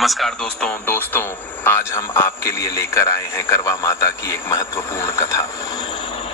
नमस्कार दोस्तों आज हम आपके लिए लेकर आए हैं करवा माता की एक महत्वपूर्ण कथा।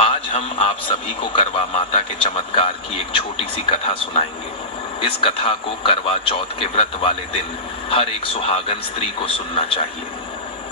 आज हम आप सभी को करवा माता के चमत्कार की एक छोटी सी कथा सुनाएंगे। इस कथा को करवा चौथ के व्रत वाले दिन हर एक सुहागन स्त्री को सुनना चाहिए।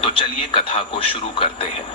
तो चलिए कथा को शुरू करते हैं।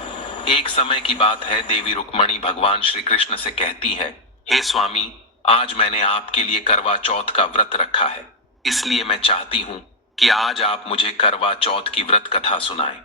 एक समय की बात है, देवी रुक्मणी भगवान श्री कृष्ण से कहती है, हे स्वामी, आज मैंने आपके लिए करवा चौथ का व्रत रखा है, इसलिए मैं चाहती हूँ कि आज आप मुझे करवा चौथ की व्रत कथा सुनाएं।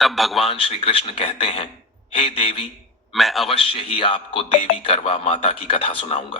तब भगवान श्री कृष्ण कहते हैं, हे देवी, मैं अवश्य ही आपको देवी करवा माता की कथा सुनाऊंगा,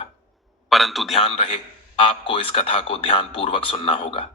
परंतु ध्यान रहे, आपको इस कथा को ध्यान पूर्वक सुनना होगा।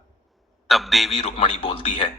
तब देवी रुक्मणी बोलती है,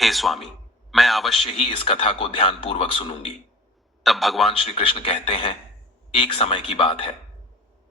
हे स्वामी, मैं अवश्य ही इस कथा को ध्यान पूर्वक सुनूंगी। तब भगवान श्री कृष्ण कहते हैं, एक समय की बात है,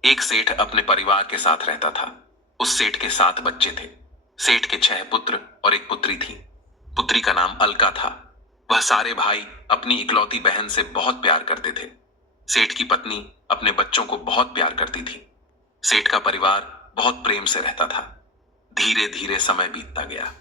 एक सेठ अपने परिवार के साथ रहता था। उस सेठ के 7 बच्चे थे। सेठ के 6 पुत्र और एक पुत्री थी। पुत्री का नाम अलका था। वह सारे भाई अपनी इकलौती बहन से बहुत प्यार करते थे। सेठ की पत्नी अपने बच्चों को बहुत प्यार करती थी। सेठ का परिवार बहुत प्रेम से रहता था। धीरे धीरे समय बीतता गया।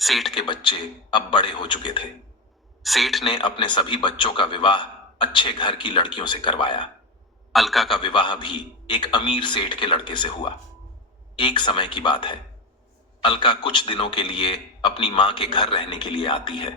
सेठ के बच्चे अब बड़े हो चुके थे। सेठ ने अपने सभी बच्चों का विवाह अच्छे घर की लड़कियों से करवाया। अलका का विवाह भी एक अमीर सेठ के लड़के से हुआ। एक समय की बात है, अलका कुछ दिनों के लिए अपनी मां के घर रहने के लिए आती है।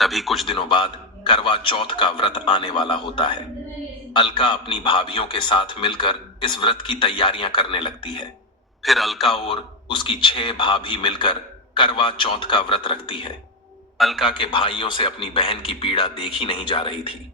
तभी कुछ दिनों बाद करवा चौथ का व्रत आने वाला होता है। अलका अपनी भाभियों के साथ मिलकर इस व्रत की तैयारियां करने लगती है। फिर अलका और उसकी 6 भाभी मिलकर करवा चौथ का व्रत रखती है। अलका के भाइयों से अपनी बहन की पीड़ा देखी नहीं जा रही थी।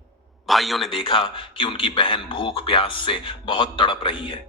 भाइयों ने देखा कि उनकी बहन भूख प्यास से बहुत तड़प रही है।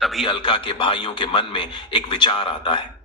तभी अलका के भाइयों के मन में एक विचार आता है।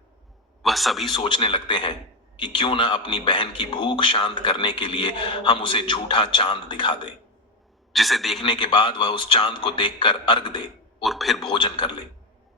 वह सभी सोचने लगते हैं कि क्यों न अपनी बहन की भूख शांत करने के लिए हम उसे झूठा चांद दिखा दें, जिसे देखने के बाद वह उस चांद को देखकर अर्घ दे और फिर भोजन कर ले।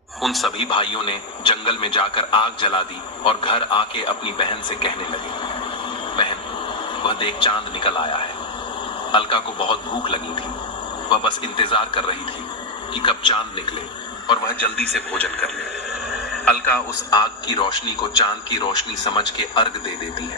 उन सभी भाइयों ने जंगल में जाकर आग जला दी और घर आके अपनी बहन से कहने लगे, बहन, वह देख चांद निकल आया है। अलका को बहुत भूख लगी थी। वह बस इंतजार कर रही थी कि कब चांद निकले और वह जल्दी से भोजन कर ले। अलका उस आग की रोशनी को चांद की रोशनी समझ के अर्घ दे देती है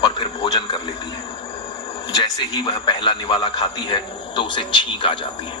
और फिर भोजन कर लेती है। जैसे ही वह पहला निवाला खाती है तो उसे छींक आ जाती है।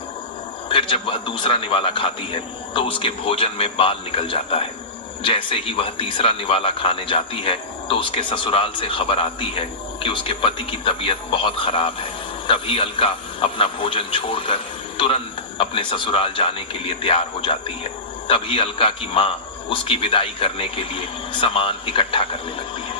फिर जब वह दूसरा निवाला खाती है तो उसके भोजन में बाल निकल जाता है। जैसे ही वह तीसरा निवाला खाने जाती है तो उसके ससुराल से खबर आती है कि उसके पति की तबीयत बहुत खराब है। तभी अलका अपना भोजन छोड़कर तुरंत अपने ससुराल जाने के लिए तैयार हो जाती है। तभी अलका की माँ उसकी विदाई करने के लिए सामान इकट्ठा करने लगती है,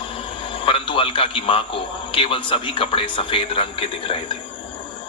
परंतु अलका की माँ को केवल सभी कपड़े सफेद रंग के दिख रहे थे।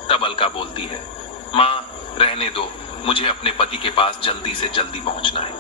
तब अलका बोलती है, माँ, रहने दो, मुझे अपने पति के पास जल्दी से जल्दी पहुंचना है।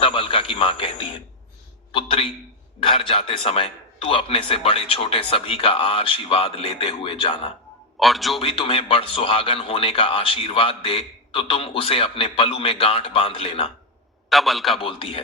तब अलका की माँ कहती है, पुत्री, घर जाते समय तू अपने से बड़े छोटे सभी का आशीर्वाद लेते हुए जाना, और जो भी तुम्हें बड़ सुहागन होने का आशीर्वाद दे तो तुम उसे अपने पल्लू में गांठ बांध लेना। तब अलका बोलती है,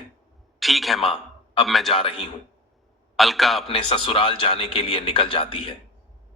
ठीक है मां, अब मैं जा रही हूं। अलका अपने ससुराल जाने के लिए निकल जाती है।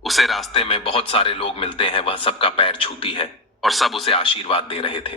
उसे रास्ते में बहुत सारे लोग मिलते हैं। वह सबका पैर छूती है और सब उसे आशीर्वाद दे रहे थे।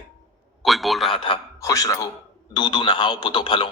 कोई बोल रहा था, खुश रहो, दूधू नहाओ, पुतो फलो।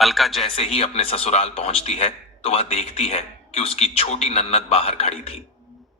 अलका जैसे ही अपने ससुराल पहुंचती है तो वह देखती है कि उसकी छोटी नन्नद बाहर खड़ी थी।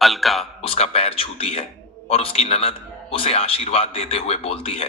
अलका उसका पैर छूती है और उसकी ननद उसे आशीर्वाद देते हुए बोलती है,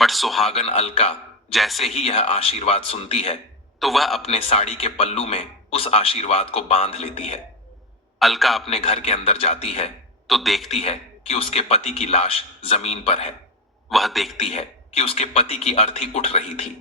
बट सुहागन अलका जैसे ही यह आशीर्वाद सुनती है तो वह अपने साड़ी के पल्लू में उस आशीर्वाद को बांध लेती है। अलका अपने घर के अंदर जाती है तो देखती है कि उसके पति की लाश जमीन पर है। वह देखती है कि उसके पति की अर्थी उठ रही थी।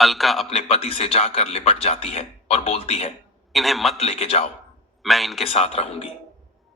अलका अपने पति से जाकर लिपट जाती है और बोलती है, इन्हें मत लेके जाओ, मैं इनके साथ रहूंगी।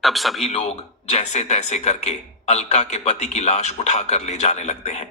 तब सभी लोग जैसे तैसे करके अलका के पति की लाश उठाकर ले जाने लगते हैं।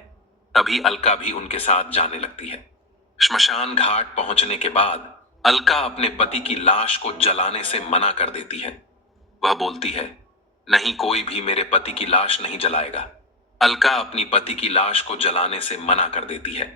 तभी अलका भी उनके साथ जाने लगती है। श्मशान घाट पहुंचने के बाद अलका अपने पति की लाश को जलाने से मना कर देती है। वह बोलती है, नहीं, कोई भी मेरे पति की लाश नहीं जलाएगा। अलका अपनी पति की लाश को जलाने से मना कर देती है।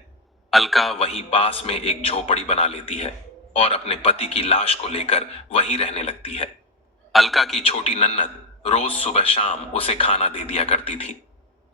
अलका वहीं पास में एक झोपड़ी बना लेती है और अपने पति की लाश को लेकर वहीं रहने लगती है। अलका की छोटी नन्नद रोज सुबह शाम उसे खाना दे दिया करती थी।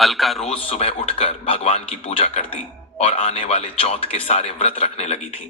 अलका रोज सुबह उठकर भगवान की पूजा करती और आने वाले चौथ के सारे व्रत रखने लगी थी।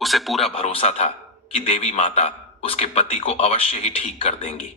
उसे पूरा भरोसा था कि देवी माता उसके पति को अवश्य ही ठीक कर देंगी।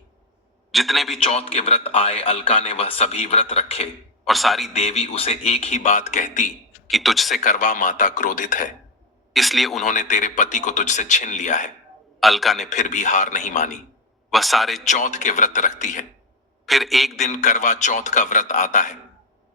जितने भी चौथ के व्रत आए अलका ने वह सभी व्रत रखे और सारी देवी उसे एक ही बात कहती कि तुझसे करवा माता क्रोधित है, इसलिए उन्होंने तेरे पति को तुझसे छीन लिया है। अलका ने फिर भी हार नहीं मानी। वह सारे चौथ के व्रत रखती है। फिर एक दिन करवा चौथ का व्रत आता है।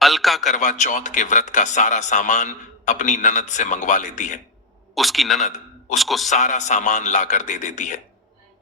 अलका करवा चौथ के व्रत का सारा सामान अपनी ननद से मंगवा लेती है। उसकी ननद उसको सारा सामान लाकर दे देती है।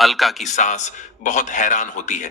अलका की सास बहुत हैरान होती है।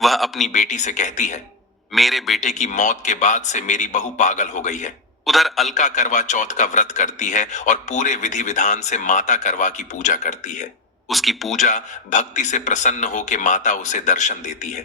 वह अपनी बेटी से कहती है, मेरे बेटे की मौत के बाद से मेरी बहू पागल हो गई है। उधर अलका करवा चौथ का व्रत करती है और पूरे विधि विधान से माता करवा की पूजा करती है। उसकी पूजा भक्ति से प्रसन्न होकर माता उसे दर्शन देती है।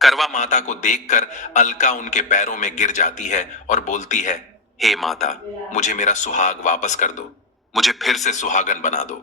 करवा माता को देखकर अलका उनके पैरों में गिर जाती है और बोलती है, हे माता, मुझे मेरा सुहाग वापस कर दो, मुझे फिर से सुहागन बना दो।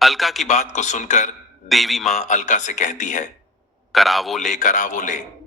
अलका की बात को सुनकर देवी मां अलका से कहती है, करावो ले,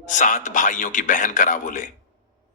7 भाइयों की बहन करावो ले।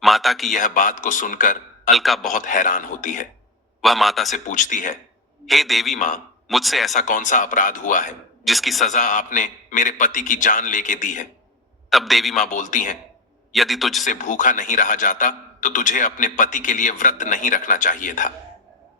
माता की यह बात को सुनकर अलका बहुत हैरान होती है। वह माता से पूछती है, हे देवी मां, मुझसे ऐसा कौन सा अपराध हुआ है जिसकी सजा आपने मेरे पति की जान लेके दी है? तब देवी मां बोलती हैं, यदि तुझसे भूखा नहीं रहा जाता तो तुझे अपने पति के लिए व्रत नहीं रखना चाहिए था।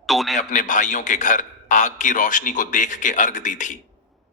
तूने अपने भाइयों के घर आग की रोशनी को देख के अर्घ दी थी,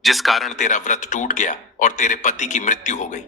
जिस कारण तेरा व्रत टूट गया और तेरे पति की मृत्यु हो गई।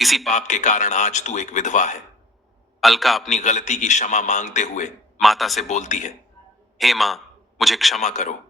इसी पाप के कारण आज तू एक विधवा है। अलका अपनी गलती की क्षमा मांगते हुए माता से बोलती है, हे मां, मुझे क्षमा करो,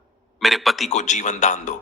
मेरे पति को जीवन दान दो।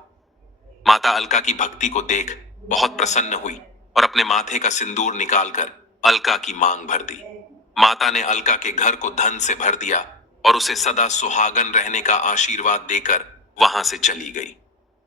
माता अलका की भक्ति को देख बहुत प्रसन्न हुई और अपने माथे का सिंदूर निकालकर अलका की मांग भर दी। माता ने अलका के घर को धन से भर दिया और उसे सदा सुहागन रहने का आशीर्वाद देकर वहां से चली गई।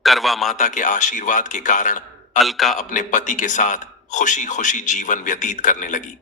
करवा माता के आशीर्वाद के कारण अलका अपने पति के साथ खुशी खुशी जीवन व्यतीत करने लगी।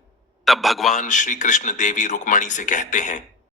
तब भगवान श्री कृष्ण देवी रुक्मणी से कहते हैं,